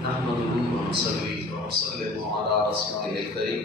نحمده ونصلي ونسلم على رسوله الكريم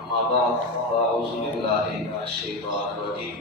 اما بعد فاعوذ بالله من الشيطان الرجيم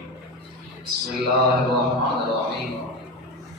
بسم الله الرحمن الرحيم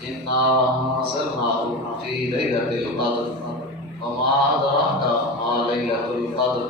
انا انزلناه في ليلة القدر وما أدراك ما ليلة القدر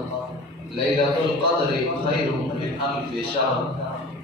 ليلة القدر خير من ألف شهر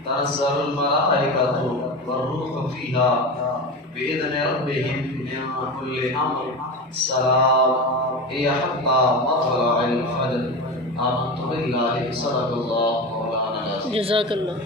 تنزل الملائكة والروح فيها بإذن ربهم من كل أمر سلام هي حتى مطلع الفجر آمنت بالله صدق الله مولانا العظیم. جزاک اللہ.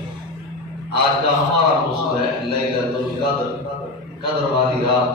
آج کا ہمارا موضوع ہے لیلۃ القدر، قدر والی رات.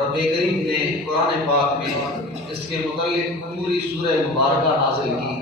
رب کریم نے قرآن پاک میں اس کے متعلق پوری سورہ مبارکہ نازل کی.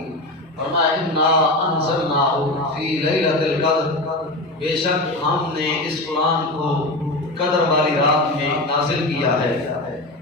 فرمایا انا انزلناہ فی لیلۃ القدر، بے شک ہم نے اس قرآن کو قدر والی رات میں نازل کیا ہے.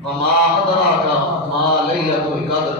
وما ادراک ما لیلۃ القدر،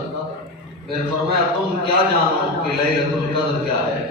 پھر فرمایا تم کیا جانو کہ لیلۃ القدر کیا ہے،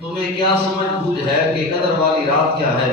تمہیں کیا سمجھ بوجھ ہے کہ قدر والی رات کیا ہے.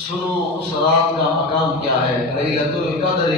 سنو اس رات کا مقام کیا ہے. لیلۃ القدر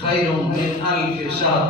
خیر من الف شہر،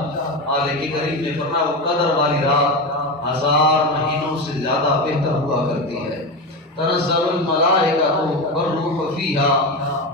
مالک کریم نے فرمایا وہ قدر والی رات 1000 مہینوں سے زیادہ بہتر ہوا کرتی ہے. تنزل الملائکۃ والروح فیہا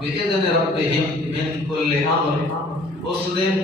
بإذن ربہم من کل امر، اس دن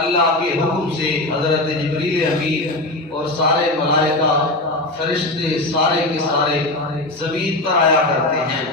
اللہ کے حکم سے حضرت جبریل امین اور سارے ملائکہ فرشتے سارے کے سارے زمین پر آیا کرتے ہیں.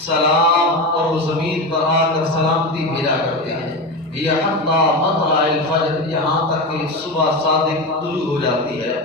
سلام، اور وہ زمین پر آ کر سلامتی بھیجا کرتے ہیں. یہ حتی مطلع الفجر، یہاں تک کہ صبح صادق طلوع ہو جاتی ہے،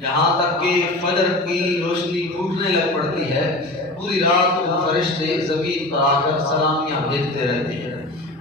یہاں تک کہ فجر کی روشنی پھوٹنے لگ پڑتی ہے. پوری رات وہ فرشتے زمین پر آ کر سلامیاں بھیجتے رہتے ہیں.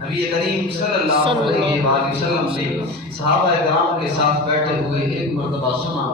نبی کریم صلی اللہ علیہ وآلہ وسلم نے صحابہ کرام کے ساتھ بیٹھے ہوئے ایک مرتبہ سنا،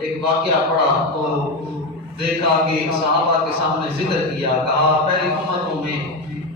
ایک واقعہ پڑھا تو دیکھا کہ صحابہ کے سامنے ذکر کیا. کہا پہلی امتوں میں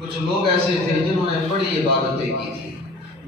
کچھ لوگ ایسے تھے جنہوں نے بڑی عبادتیں کی تھی،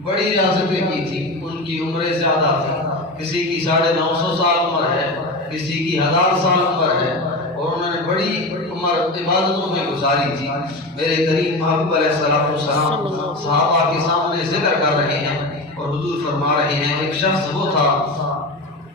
بڑی ریاستیں کی تھی، ان کی عمریں زیادہ تھی. کسی کی 950 سال عمر ہے، کسی کی 1000 سال عمر ہے، اور انہوں نے بڑی عمر عبادتوں میں گزاری تھی. میرے کریم محبوب علیہ السلام صحابہ کے سامنے ذکر کر رہے ہیں اور حضور فرما رہے ہیں. ایک شخص وہ تھا،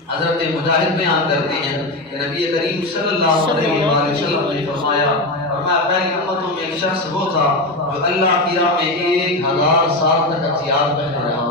حضرت مجاہد بیان کرتے ہیں کہ نبی کریم صلی اللہ علیہ وآلہ وسلم نے فرمایا پہلی امتوں میں ایک شخص وہ تھا جو اللہ کی راہ میں 1000 سال تک ہتھیار پہنے رہا،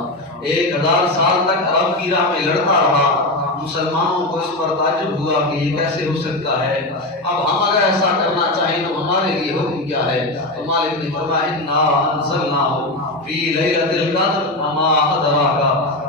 1000 سال تک رب کی راہ میں لڑتا رہا. مسلمانوں کو اس پر تعجب ہوا کہ یہ کیسے ہو سکتا ہے. اب ہم اگر ایسا کرنا چاہیں تو ہمارے لیے حکم کیا ہے. تو مالک نے فرمایا انا انزلناہ فی لیلۃ القدر وما ادراک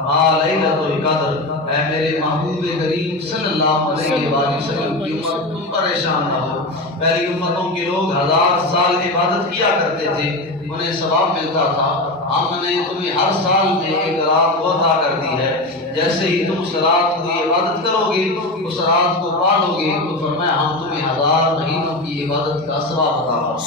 ما لیلۃ القدر. اے میرے محبوب کریم صلی اللہ علیہ وآلہ وسلم کی امت تم پریشان نہ ہو. پہلی امتوں کے لوگ 1000 سال عبادت کیا کرتے تھے، انہیں ثواب ملتا تھا. ہم نے تمہیں ہر سال میں ایک رات وہ عطا کر دی ہے، جیسے ہی تم اس رات کی عبادت کرو گے، اس رات کو پالو گے، تو فرمایا ہم تمہیں 1000 مہینوں کی عبادت کا ثواب عطا فرمائیں.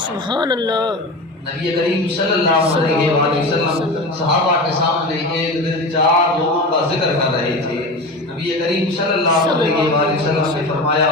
سبحان اللہ. نبی کریم صلی اللہ علیہ وآلہ وسلم صحابہ کے سامنے ایک دن 4 لوگوں کا ذکر کر رہے تھے. نبی کریم صلی اللہ علیہ وآلہ وسلم نے فرمایا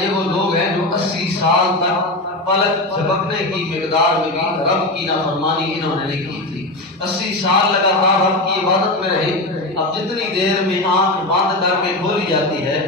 یہ وہ لوگ ہیں جو 80 سال تک پلک جھپکنے کی مقدار میں بھی رب کی نافرمانی انہوں نے نہیں کی تھی. 80 سال لگاتار رب کی عبادت میں رہے. اب جتنی دیر میں آنکھ بند کر کے کھولی جاتی ہے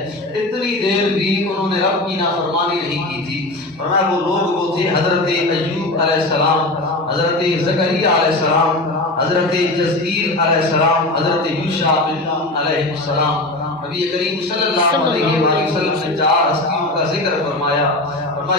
اتنی دیر بھی انہوں نے رب کی نافرمانی نہیں کی تھی. فرمایا وہ لوگ وہ تھے حضرت ایوب علیہ السلام، حضرت زکریا علیہ السلام، حضرت جزکیل علیہ السلام، حضرت یوشع بن نون علیہ السلام. نبی کریم صلی اللہ علیہ وآلہ وسلم نے 4 ہستیوں کا ذکر فرمایا.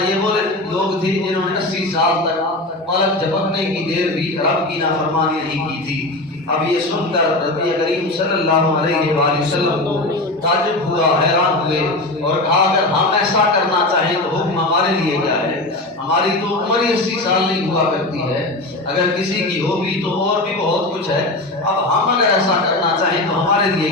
یہ وہ لوگ تھے جنہوں نے 80 سال تک پلک جھپکنے کی دیر بھی رب کی نافرمانی نہیں کی تھی. اب یہ سن کر نبی کریم صلی اللہ علیہ وآلہ وسلم کو تعجب ہوا، حیران ہوئے اور کہا اگر ہم ایسا کرنا چاہیں تو حکم ہمارے لیے کیا ہے. ہماری تو عمر ہی 80 سال نہیں ہوا کرتی ہے، اگر کسی کی ہو بھی تو اور بھی بہت کچھ ہے. اب ہم اگر ایسا کرنا چاہیں تو ہمارے لیے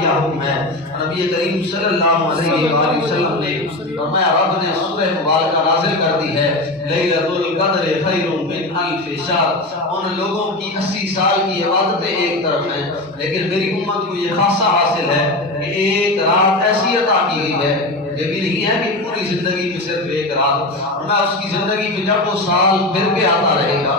کیا حکم ہے. نبی کریم صلی اللہ علیہ وآلہ وسلم نے فرمایا رب نے سورہ مبارکہ نازل کر دی ہے لیلۃ القدر خیر من الف شہر. ان لوگوں کی 80 سال کی عبادتیں ایک طرف ہیں، لیکن میری امت کو یہ خاصہ حاصل ہے کہ ایک رات ایسی عطا کی گئی ہے یہ بھی نہیں ہے کہ پوری زندگی میں صرف ایک رات، فرمایا اس کی زندگی میں جب وہ سال پھر کے آتا رہے گا،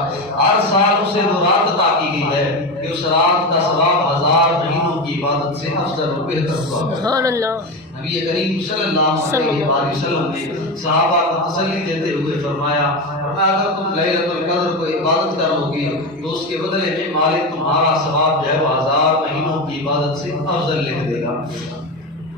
ہر سال اسے وہ رات عطا کی گئی ہے کہ اس رات کا ثواب 1000 مہینوں کی عبادت سے افضل و بہتر ہوا۔ سبحان اللہ۔ نبی کریم صلی اللہ علیہ وسلم نے صحابہ کو تسلی دیتے ہوئے فرمایا اگر تم لیلۃ القدر کو عبادت کرو گے تو اس کے بدلے میں مالک تمہارا ثواب جو ہے 1000 مہینوں کی عبادت سے افضل لکھ دے گا۔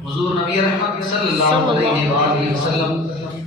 حضور نبی رحمت صلی اللہ علیہ وآلہ وسلم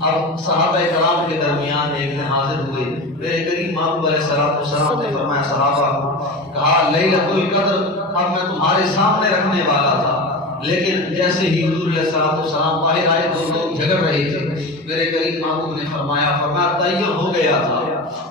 اب صحابہ کرام کے درمیان ایک دن حاضر ہوئے، میرے کریم محبوب علیہ السلام نے فرمایا صحابہ کو کہا لیلۃ القدر اب میں تمہارے سامنے رکھنے والا تھا، لیکن جیسے ہی حضور علیہ السلام باہر آئے دو لوگ جھگڑ رہے تھے، میرے کریم محبوب نے فرمایا تعین ہو گیا تھا،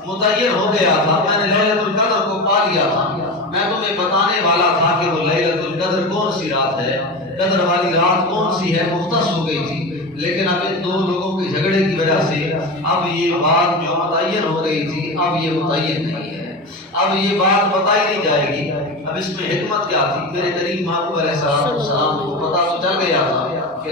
متعین ہو گیا تھا، میں نے لیلۃ القدر کو پا لیا تھا، میں تمہیں بتانے والا تھا کہ وہ لیلۃ القدر کون سی رات ہے، قدر والی رات کون سی ہے، مختص ہو گئی تھی، لیکن اب ان دو لوگوں کے جھگڑے کی وجہ سے اب یہ بات جو متعین ہو گئی تھی اب یہ متعین نہیں ہے، اب یہ بات بتائی نہیں جائے گی۔ اب اس میں حکمت کیا تھی؟ میرے کریم محبوب علیہ السلام کو پتہ تو چل گیا تھا کہ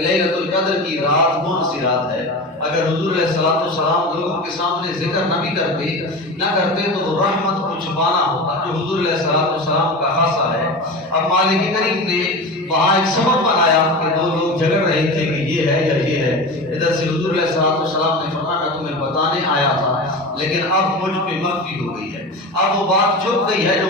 لیلۃ القدر کی رات کون سی رات ہے، اگر حضور علیہ السلام لوگوں کے سامنے ذکر نہ بھی کرتے تو وہ رحمت کو چھپانا ہوتا جو حضور علیہ السلام کا خاصہ ہے۔ اب مالک کریم نے وہاں ایک سبب بنایا کہ دو لوگ جھگڑ رہے تھے کہ یہ ہے یا یہ ہے، ادھر سے حضور علیہ السلام نے فرمایا میں تمہیں بتانے آیا تھا لیکن اب مجھ پہ مخفی ہو گئی ہے، اب وہ بات چھپ گئی ہے جو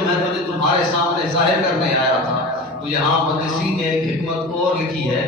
میں نے تمہارے سامنے ظاہر کرنے آیا تھا۔ تو یہاں محدثین نے ایک حکمت اور لکھی ہے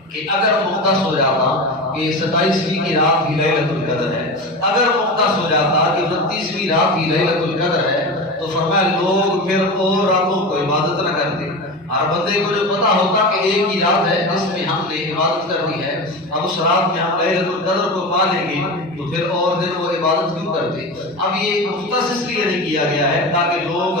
کہ اگر مختص ہو جاتا کہ 27ویں کی رات ہی لیلۃ القدر ہے، اگر مختص ہو جاتا کہ 29ویں رات ہی لیلۃ القدر ہے تو فرمایا لوگ پھر اور راتوں کو عبادت نہ کرتے، ہر بندے کو جو پتا ہوتا کہ ایک ہی رات ہے جس میں ہم نے عبادت کرنی ہے، اب اس رات میں ہم لیلۃ القدر کو پا لیں گے تو پھر اور دن وہ عبادت کیوں کرتے۔ اب یہ مختص اس لیے نہیں کیا گیا ہے تاکہ لوگ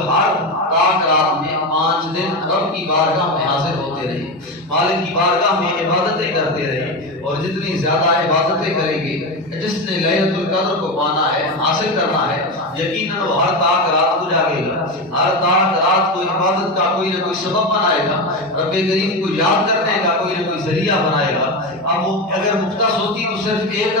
ہر پاک رات میں 5 دن رب کی بارگاہ میں حاضر ہوتے رہیں، مالک کی بارگاہ میں عبادتیں کرتے رہیں، اور جتنی زیادہ عبادتیں کریں گے جس نے لیلۃ القدر کو پانا ہے، حاصل کرنا ہے، یقیناً وہ ہر پاک رات کو جاگے گا، ہر پاک رات کو عبادت کا کوئی نہ کوئی سبب بنائے گا، رب کریم کو یاد کرنے کا کوئی نہ کوئی ذریعہ بنائے گا۔ اب وہ اگر مختص ہوتی تو صرف ایک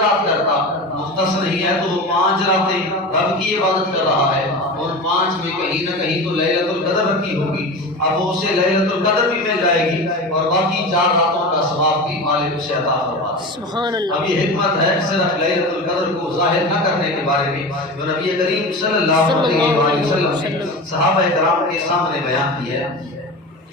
رات کرتا، مختص نہیں ہے تو وہ 5 راتیں رب کی عبادت کر رہا ہے، اور 5 میں کہیں نہ کہیں تو لیلۃ القدر رکھی ہوگی، اب وہ اسے لیلۃ القدر بھی مل جائے گی اور باقی 4 راتوں کا ثواب بھی مالک اسے عطا فرما دے۔ سبحان اللہ۔ اب یہ حکمت ہے صرف لیلۃ القدر کو ظاہر نہ کرنے کے بارے میں جو نبی کریم صلی اللہ علیہ وسلم نے صحابہ کرام کے سامنے بیان کی ہے۔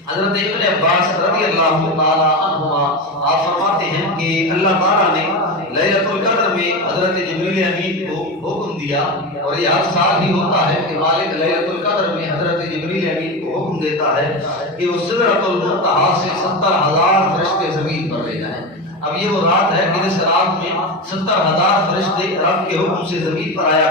حضرت ابن عباس رضی اللہ تعالی عنہما آپ فرماتے ہیں کہ اللہ تعالیٰ نے لیلۃ القدر میں حضرت جبریل امین کو حکم دیا، اور یہ ہر سال ہی ہوتا ہے کہ مالک لیلۃ القدر میں حضرت جبریل امین کو حکم دیتا ہے کہ وہ سدرۃ المنتہا سے 70,000 فرشتے زمین پر لے جائیں۔ اب یہ وہ رات ہے کہ جس رات میں 70,000 فرشتے رب کے حکم سے زمین پر آیا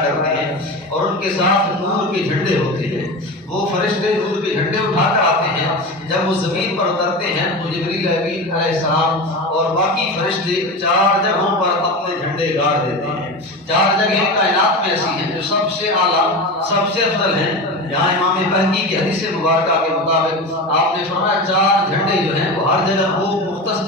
کرتے ہیں، اور ان کے ساتھ نور کے جھنڈے ہوتے ہیں، وہ فرشتے نور کے جھنڈے اٹھا کر آتے ہیں، جب وہ زمین پر اترتے ہیں تو جبریل امین علیہ السلام اور باقی فرشتے 4 جگہوں پر اپنے جھنڈے گاڑ دیتے ہیں۔ 4 جگہیں کائنات میں ایسی ہیں جو سب سے اعلیٰ سب سے افضل ہیں، یہاں امام بہقی کی حدیث مبارکہ کے مطابق آپ نے فرمایا 4 جھنڈے جو ہیں وہ ہر جگہ وہ مختص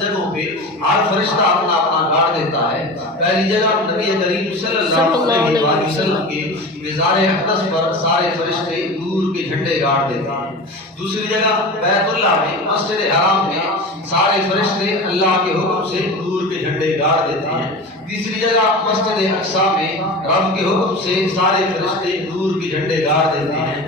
جگہوں پہ ہر فرشتہ اپنا اپنا گاڑ دیتا ہے۔ پہلی جگہ نبی کریم صلی اللہ علیہ وسلم کے مزار اقدس پر سارے فرشتے نور کے جھنڈے گاڑ دیتے ہیں۔ دوسری جگہ بیت اللہ میں مسجد حرام میں سارے فرشتے اللہ کے حکم سے نور کے جھنڈے گاڑ دیتے ہیں۔ تیسری جگہ مسجد اقصی میں رب کے حکم سے سارے فرشتے نور کے جھنڈے گاڑ دیتے ہیں،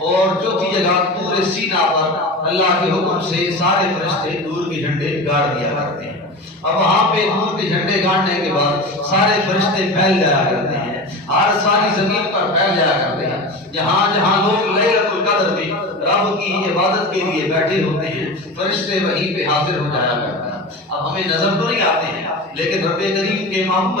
اور چوتھی جگہ طور سینا پر اللہ کے حکم سے سارے فرشتے نور کے جھنڈے گاڑ دیا کرتے ہیں۔ اب وہاں پہ نور کے جھنڈے گاڑنے کے بعد سارے فرشتے پھیل جایا کرتے ہیں، ہر ساری زمین پر پھیل جایا کرتے ہیں، جہاں جہاں لوگ لیلۃ القدر میں رب کی عبادت کے لیے بیٹھے ہوتے ہیں فرشتے وہیں پہ حاضر ہو جایا کرتے ہیں۔ اب ہمیں نظر تو نہیں آتے ہیں، لیکن رب کریم کے محبوب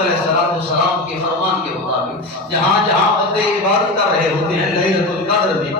علیہ السلام کے فرمان کے مطابق جہاں جہاں بندے عبادت کر رہے ہوتے ہیں لیلۃ القدر میں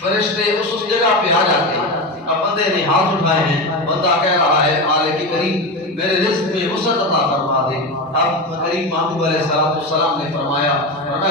فرشتے اس جگہ پہ آ جاتے ہیں۔ اب بندے نے ہاتھ اٹھائے ہیں، بندہ کہہ رہا ہے مالک کریم میرے رزق میں وسعت عطا فرما دے۔ اب کریم محبوب علیہ السلام نے فرمایا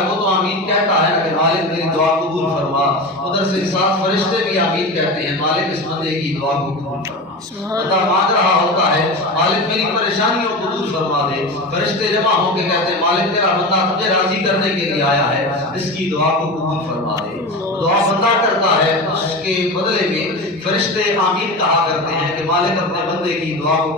وہ تو آمین کہتا ہے کہ مالک میری دعا قبول فرما، ادھر سے ساتھ فرشتے بھی آمین کہتے ہیں مالک اس بندے کی دعا کو قبول فرما۔ بندہ مانگ رہا ہوتا ہے مالک میری پریشانیوں کو دور فرما دے، فرشتے جمع ہو کے کہتے ہیں مالک تیرا بندہ تجھے راضی کرنے کے لیے آیا ہے، اس کی دعا کو قبول فرما دے۔ دعا بندہ کرتا ہے اس کے بدلے میں فرشتے آمین کہا کرتے ہیں کہ مالک اپنے بندے کی دعا کو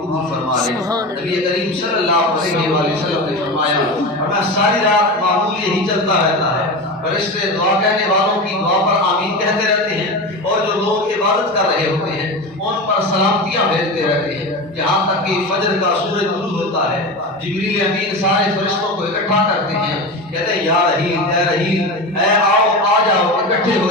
قبول فرما لے۔ نبی کریم صلی اللہ علیہ وسلم نے فرمایا ساری رات معمول یہی چلتا رہتا ہے، فرشتے دعا کہنے والوں کی دعا پر آمین کہتے رہتے ہیں اور جو لوگ عبادت کر رہے ہوتے ہیں ان پر سلامتیاں بھیجتے رہتے ہیں یہاں تک کہ فجر کا سورج طلوع ہوتا ہے۔ جبریل امین سارے فرشتوں کو اکٹھا کرتے ہیں، کہتے ہیں یا رحیل اے آؤ آ جاؤ اکٹھے ہو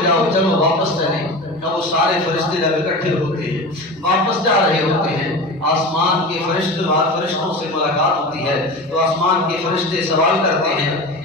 جاؤ چلو واپس چلیں۔ اب وہ سارے فرشتے جب اکٹھے ہوتے ہیں واپس جا رہے ہوتے ہیں، آسمان کے فرشتوں سے ملاقات ہوتی ہے تو آسمان کے فرشتے سوال کرتے ہیں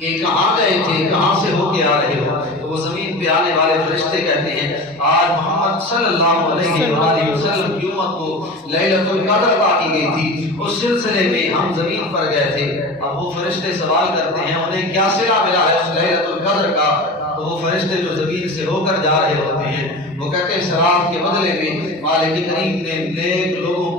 کہ کہاں گئے تھے، کہاں سے ہو کے آ رہے ہو؟ تو وہ زمین پہ آنے والے فرشتے کہتے ہیں آج محمد صلی اللہ علیہ وآلہ وسلم کی امت کو لیلۃ القدر عطا کی گئی تھی، اس سلسلے میں ہم زمین پر گئے تھے۔ اب وہ فرشتے سوال کرتے ہیں انہیں کیا صلہ ملا ہے اس لیلۃ القدر کا؟ تو وہ فرشتے جو زمین سے ہو کر جا رہے ہوتے ہیں وہ کہتے ہیں سراب کے بدلے میں مالک کریم نے نیک لوگوں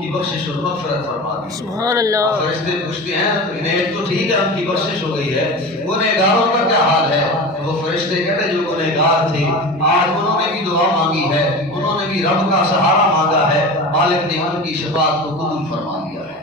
کی بخشش اور مغفرت فرما دی۔ سبحان اللہ۔ فرشتے پوچھتے ہیں نیک تو ٹھیک ہے ان کی بخشش ہو گئی ہے، گنہگاروں کا کیا حال ہے؟ وہ فرشتے کہتے ہیں جو گنہگار تھے آج انہوں نے بھی دعا مانگی ہے، انہوں نے بھی رب کا سہارا مانگا ہے، مالک نے ان کی شفاعت کو قبول فرما دیا ہے۔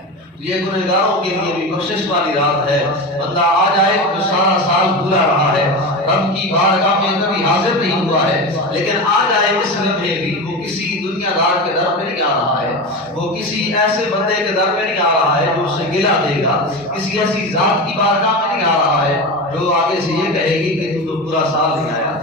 یہ گنہگاروں کے لیے بھی بخشش والی رات ہے۔ بندہ آ جائے جو سارا سال بھولا رہا ہے، رب کی بارگاہ میں کبھی حاضر نہیں ہوا ہے، لیکن آ جائے اس لمحے بھی وہ کسی دنیا دار کے در میں نہیں آ رہا ہے، وہ کسی ایسے بندے کے در میں نہیں آ رہا ہے جو اسے گلا دے گا، کسی ایسی ذات کی بارگاہ میں نہیں آ رہا ہے جو آگے سے یہ کہے گی کہ تو پورا سال نہیں آیا۔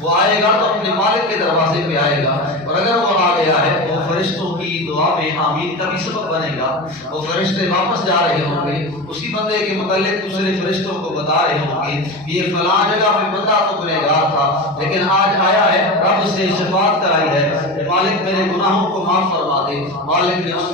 وہ آئے گا تو اپنے مالک کے دروازے پہ آئے گا، اور اگر وہ آ گیا ہے تو فرشتوں کی دعا میں آمین کا بھی سبب بنے گا۔ وہ فرشتے واپس جا رہے ہوں گے، اسی بندے کے متعلق دوسرے فرشتوں کو بتا رہے ہوں گے یہ فلاں جگہ پہ بندہ تو گنہگار تھا لیکن آج آیا ہے رب سے شفاعت کرائی ہے کہ مالک میرے گناہوں کو معاف فرما دے، مالک نے اس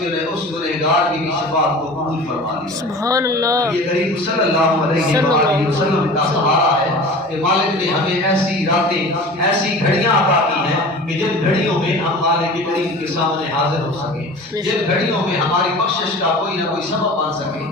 گنہگار کی بھی شفاعت کو قبول فرما دی۔ سبحان اللہ۔ یہ کریم صلی اللہ علیہ وسلم کا سہارا ہے کہ مالک نے ہمیں ایسی راتیں ایسی گھڑیاں عطا کی ہیں کہ جن گھڑیوں میں ہم مالک کریم کے سامنے حاضر ہو سکیں، جن گھڑیوں میں ہماری بخشش کا کوئی نہ کوئی سبب بن سکے۔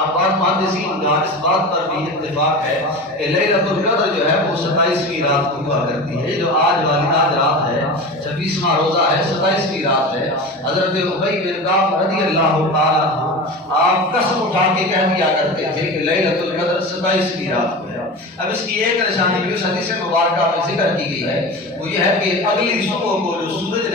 اب بات محدثین کا اس بات پر بھی اتفاق ہے کہ لیلۃ القدر جو ہے وہ 27ویں رات کو ہوا کرتی ہے، جو آج والی رات ہے 26واں روزہ ہے، 27ویں رات ہے۔ حضرت ابی بن کعب رضی اللہ تعالیٰ عنہ آپ قسم اٹھا کے کہہ دیا کرتے تھے کہ لیلۃ القدر 27ویں رات کو ہے۔ اب اس کی ایک نشانی بھی اس حدیث مبارکہ میں ذکر کی گئی ہے، وہ یہ ہے کہ اگلی صبح کو جو سورج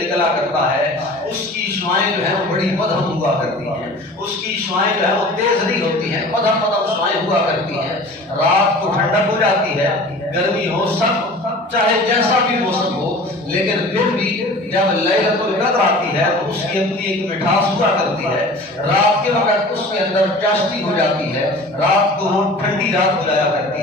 نکلا کرتا ہے اس کی شعائیں جو ہے وہ بڑی مدھم ہوا کرتی ہیں، اس کی شعائیں جو ہے وہ تیز نہیں ہوتی ہیں، مدھم شعائیں ہوا کرتی ہیں۔ رات کو ٹھنڈک ہو جاتی ہے، گرمی ہو سخت چاہے جیسا بھی موسم ہو، لیکن پھر بھی جب لیلۃ القدر آتی ہے تو اس کی اپنی ایک مٹھاس ہوا کرتی ہے۔ رات کے وقت اس کے اندر چاشتی ہو جاتی ہے، رات کو ٹھنڈی رات ہو جایا کرتی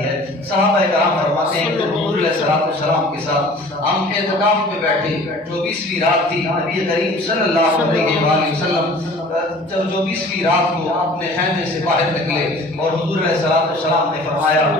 ہے۔ صحابہ کرام فرماتے ہیں کہ حضور علیہ السلام کے ساتھ ہم اعتکاف میں بیٹھے، 24ویں رات تھی، نبی کریم صلی اللہ علیہ وآلہ وسلم 24ویں رات کو اپنے خیمے سے باہر نکلے اور حضور علیہ السلام نے فرمایا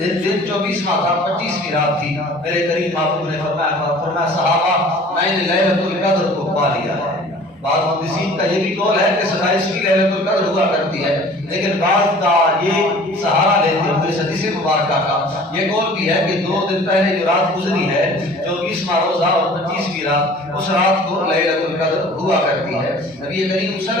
دن 24واں تھا، 25ویں رات تھی، میرے کریم محبوب نے فرمایا صحابہ میں نے لیلۃ القدر کو پا لیا ہے۔ بعض محدثین کا یہ بھی قول ہے کہ 27ویں لیلۃ القدر ہوا کرتی ہے، لیکن بعض کا یہ سہارا لیتے ہوئے اس حدیث مبارکہ کا یہ قول بھی ہے کہ 2 دن پہلے جو رات گزری ہے 24واں روزہ اور 25ویں رات، اس رات کو لیلۃ القدر ہوا کرتی ہے۔ نبی کریم صلی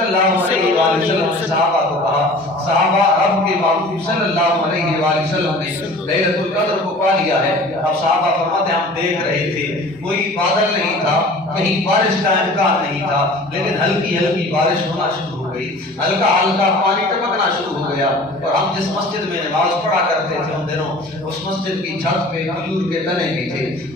اللہ علیہ وآلہ وسلم نے صحابہ کو کہا صحابہ رب کے محبوب صلی اللہ علیہ وآلہ وسلم نے لیلۃ القدر کو پا لیا ہے۔ اب صحابہ فرماتے ہیں ہم دیکھ رہے تھے کوئی بادل نہیں تھا، کہیں بارش کا امکان نہیں تھا، لیکن ہلکی ہلکی بارش ہونا شروع ہو گئی، ہلکا ہلکا پانی ٹپکنا شروع ہو گیا، اور ہم جس مسجد میں نماز پڑھا کرتے تھے ان دنوں اس مسجد کی چھت پہ کھجور کے تنے بھی تھے۔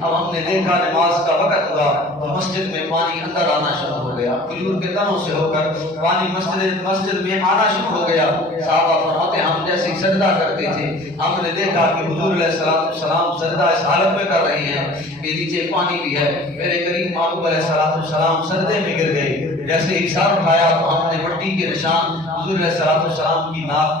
اب ہم نے دیکھا نماز کا وقت ہوا تو مسجد میں پانی اندر آنا شروع ہو گیا، کھجور کے تنوں سے ہو کر پانی مسجد میں آنا شروع ہو گیا۔ صحابہ فرماتے ہم جیسے سجدہ کرتے تھے ہم نے دیکھا کہ حضور علیہ السلام سجدہ اس حالت میں کر رہے ہیں کہ نیچے پانی بھی ہے۔ میرے کریم محبوب علیہ السلام سجدے میں گر گئے جیسے اشارہ اٹھایا تو ہم نے مٹی کے نشان حضور علیہ السلام کی ناک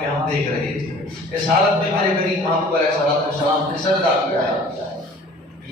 پہ ہم دیکھ رہے تھے۔ اس حالت میں میرے کریم محمد علیہ السلام نے سجدہ کیا ہے۔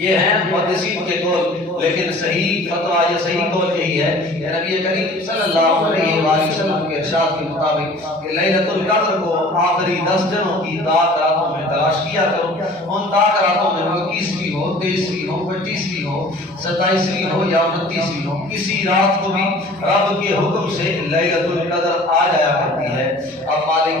یہ ہیں محدثین کے قول، لیکن صحیح فتویٰ یا صحیح قول یہی ہے کہ نبی کریم صلی اللہ علیہ وآلہ وسلم کے ارشاد کے مطابق کہ لیلۃ القدر کو آخری 10 دنوں کی تاک راتوں میں تلاش کیا کرو۔ ان تاک راتوں میں 21ویں ہو، 23ویں ہو، 25ویں ہو، 27ویں ہو یا 29ویں ہو، کسی رات کو بھی رب کے حکم سے لیلۃ القدر آ جایا کرتی ہے۔ اب مالک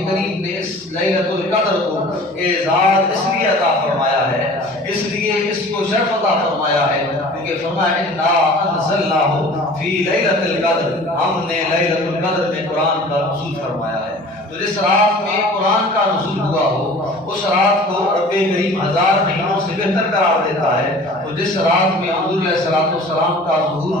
کریم نے اس لیلۃ القدر کو اعزاز اس لیے عطا فرمایا ہے، اس لیے اس کو شرف عطا فرمایا ہے کیونکہ فرمایا انا انزلناہ فی لیلۃ القدر، ہم نے لیلۃ القدر میں قرآن کا نزول فرمایا ہے۔ تو جس رات میں قرآن کا نزول ہوا ہو اس رات کو رب کریم 1000 مہینوں سے بہتر قرار دیتا ہے۔ تو جس رات میں حضور علیہ السلام کا ظہور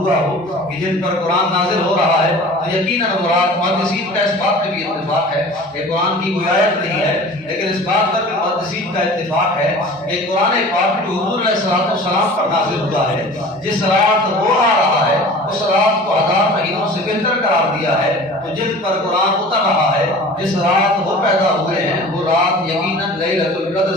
ہوا ہو کہ جن پر قرآن نازل ہو رہا ہے، تو یقیناً مراد محدثین کا اس بات میں بھی اتفاق ہے کہ قرآن کی کوئی آیت نہیں ہے، لیکن اس بات پر بھی محدثین کا اتفاق ہے کہ قرآن پاک جو حضور علیہ السلام پر نازل ہوا ہے، جس رات وہ آ رہا ہے اس رات کو 1000 مہینوں سے بہتر قرار دیا ہے۔ تو جن پر قرآن اتر رہا ہے، جس رات وہ پیدا ہوئے ہیں، وہ رات یقیناً لیلۃ القدر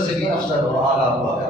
سے بھی افضل اور اعلیٰ ہوا ہے۔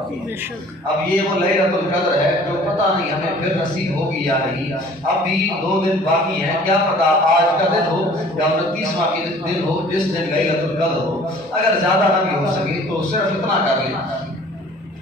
اب یہ وہ لیلۃ القدر ہے جو پتہ نہیں ہمیں پھر نصیب ہوگی یا نہیں۔ اب بھی 2 دن باقی ہیں، کیا پتہ آج کا دن ہو یا 29واں دن ہو جس دن لیلۃ القدر ہو۔ اگر زیادہ نہ بھی ہو سکے تو صرف اتنا کر لیں،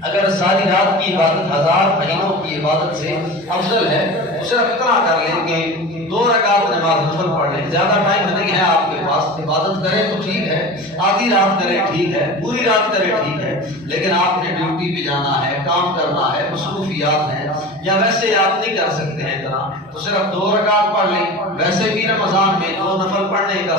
اگر ساری رات کی عبادت 1000 مہینوں کی عبادت سے افضل ہے تو صرف اتنا کر لیں کہ 2 رکعت نماز نفل پڑھ لیں۔ زیادہ ٹائم نہیں ہے آپ کے پاس، عبادت کریں تو ٹھیک ہے، آدھی رات کریں ٹھیک ہے، پوری رات کریں ٹھیک ہے، لیکن آپ نے ڈیوٹی پہ جانا ہے، کام کرنا ہے، مصروفیات ہیں، یا ویسے آپ نہیں کر سکتے ہیں اتنا تو صرف 2 رکعت پڑھ لیں۔ ویسے بھی رمضان میں 2 نفل پڑھنے کا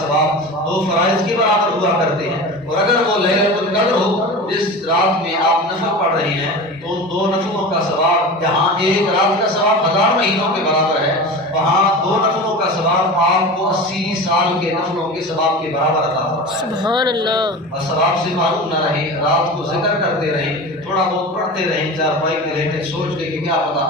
ثواب 2 فرائض کے برابر ہوا کرتے ہیں، اور اگر وہ لیلۃ القدر ہو جس رات میں آپ نفل پڑھ رہے ہیں تو ان 2 نفلوں کا ثواب جہاں ایک رات کا ثواب 1000 مہینوں کے برابر ہے، وہاں 2 نفلوں کا ثواب آپ کو 80 سال کے نفلوں کے ثواب کے برابر عطا ہوتا ہے۔ سبحان اللہ۔ اور ثواب سے معروم نہ رہیں، رات کو ذکر کرتے رہیں، تھوڑا بہت پڑھتے رہیں، چارپائی پہ لیٹے سوچ کے کہ کیا پتہ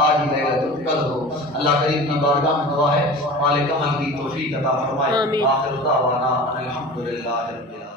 آج ہی لیلۃ القدر ہو۔ اللہ کریم کی بارگاہ میں دعا ہے مالک عمل کی توفیق عطا فرمائے۔ آخر دعوانا الحمدللہ رب العالمین۔